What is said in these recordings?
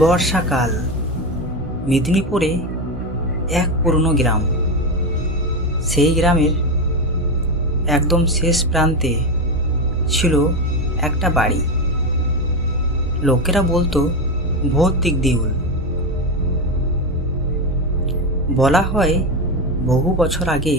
বর্ষাকাল, মেদিনীপুরে এক পুরনো গ্রাম। সেই গ্রামের একদম শেষ প্রান্তে ছিল একটা বাড়ি। লোকেরা বলতো ভৌতিক দেউল। বলা হয় বহু বছর আগে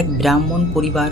এক ব্রাহ্মণ পরিবার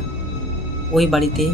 ওই বাড়িতে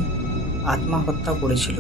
আত্মহত্যা করেছিল।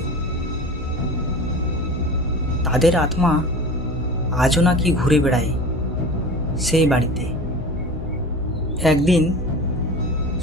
তাদের আত্মা আজও নাকি ঘুরে বেড়ায় সেই বাড়িতে। একদিন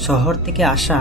শহর থেকে আসা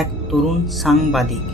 এক তরুণ সাংবাদিক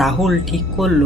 রাহুল ঠিক করল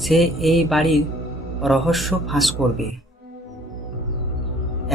সে এই বাড়ির রহস্য ফাঁস করবে,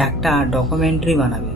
একটা ডকুমেন্টারি বানাবে,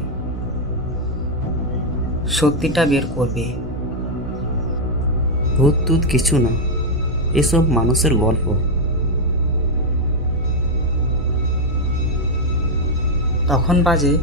সত্যিটা বের করবে। ভূত টুত কিছু না, এসব মানুষের গল্প। তখন বাজে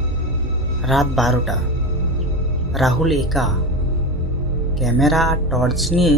রাত 12টা। রাহুল একা ক্যামেরা আর টর্চ নিয়ে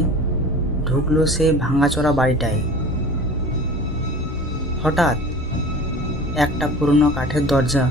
ঢুকলো সে ভাঙাচোরা বাড়িটায়। হঠাৎ একটা পুরনো কাঠের দরজা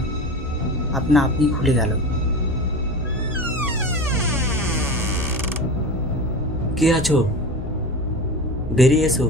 আপনা আপনি খুলে গেল। কে আছো? বেরিয়ে এসো।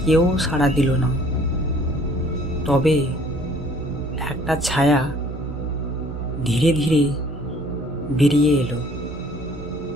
কেউ সাড়া দিল না, তবে একটা ছায়া ধীরে ধীরে বেরিয়ে এলো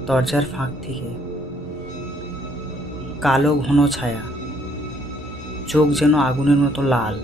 দরজার ফাঁক থেকে। কালো ঘন ছায়া, চোখ যেন আগুনের মতো লাল।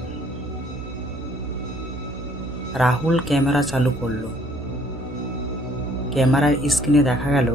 রাহুল ক্যামেরা চালু করলো। ক্যামেরার স্ক্রিনে দেখা গেল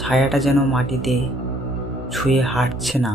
ছায়াটা যেন মাটিতে ছুঁয়ে হাঁটছে না।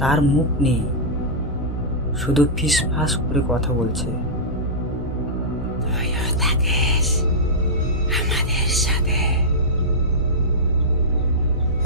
তার মুখ নেই, শুধু ফিসফাস করে কথা বলছে।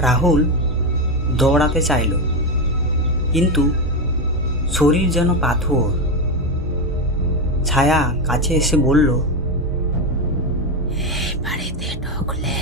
রাহুল দৌড়াতে চাইল, কিন্তু শরীর যেন পাথর। ছায়া কাছে এসে বলল, এই বাড়িতে ঢুকলে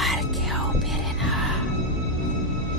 আর কেউ বেরে না,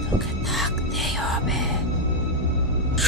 তোকে থাকতেই হবে।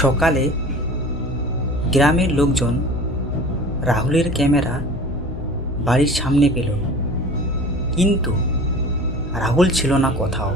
সকালে গ্রামের লোকজন রাহুলের ক্যামেরা বাড়ির সামনে পেল, কিন্তু রাহুল ছিল না কোথাও।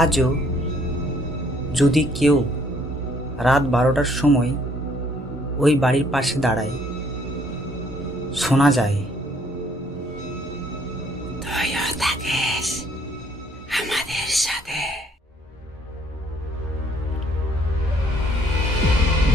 আজও যদি কেউ রাত 12টার সময় ওই বাড়ির পাশে দাঁড়ায়, শোনা যায়, তুইও থাকিস আমাদের সাথে।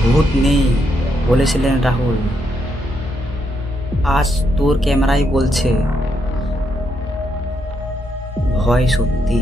ভূত নেই বলেছিলেন রাহুল, আজ তোর ক্যামেরাই বলছে ভয় সত্যি।